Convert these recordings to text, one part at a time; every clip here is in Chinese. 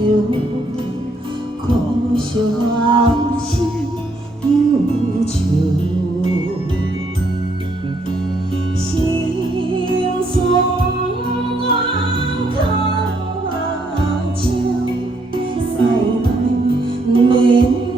流，苦笑是忧愁。心酸我靠笑，西来免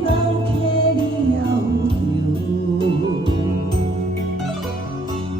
人客了着，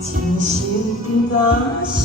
真心甲伤，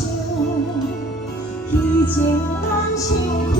以前咱相负。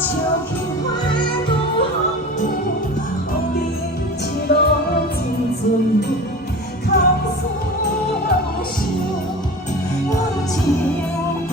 笑轻花愈含糊，风铃一路真存有，空诉往事，阮情归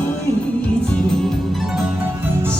zul啥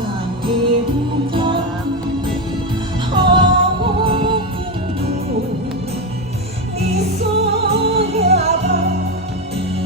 人会有敢好朋友？你所也捌，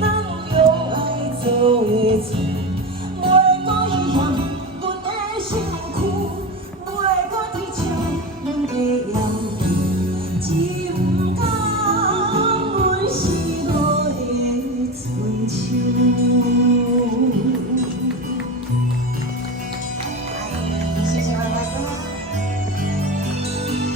咱用爱做的事。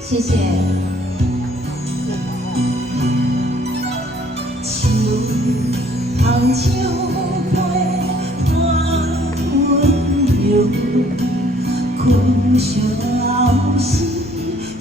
谢谢。树香树配伴温柔，苦笑是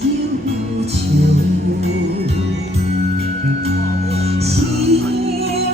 忧愁。心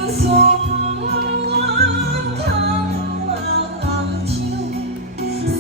酸我空笑，西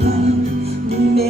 来免。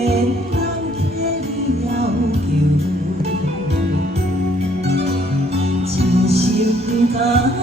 甲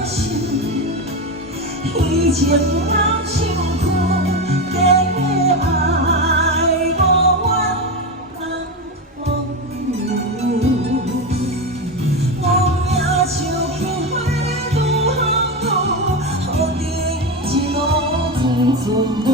伤，以前咱相负，在爱无怨人朋友。我命像轻花愈含糊，雨淋一路真存无，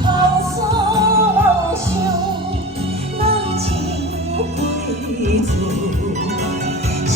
空诉往事，咱情归zul啥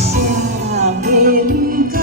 人会？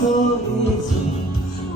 做的事，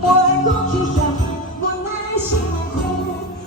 袂搁去嫌阮的辛苦，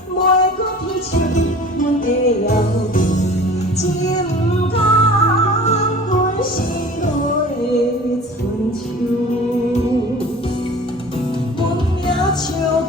袂搁去笑阮的了离，只毋甘阮失落的春秋。阮命像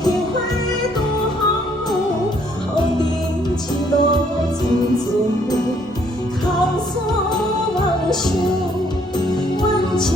轻花愈含糊，风铃一路真存无，空诉往事，阮情。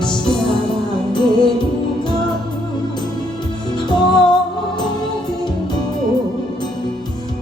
啥人会甘好朋友？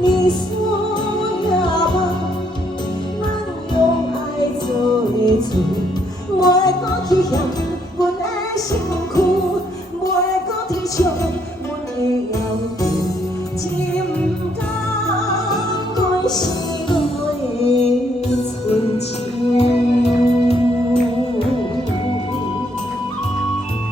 你所也捌，咱用爱做的事，袂搁去嫌阮的辛苦，袂搁去笑阮的了离，只毋甘阮失落的春秋。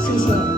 谢谢。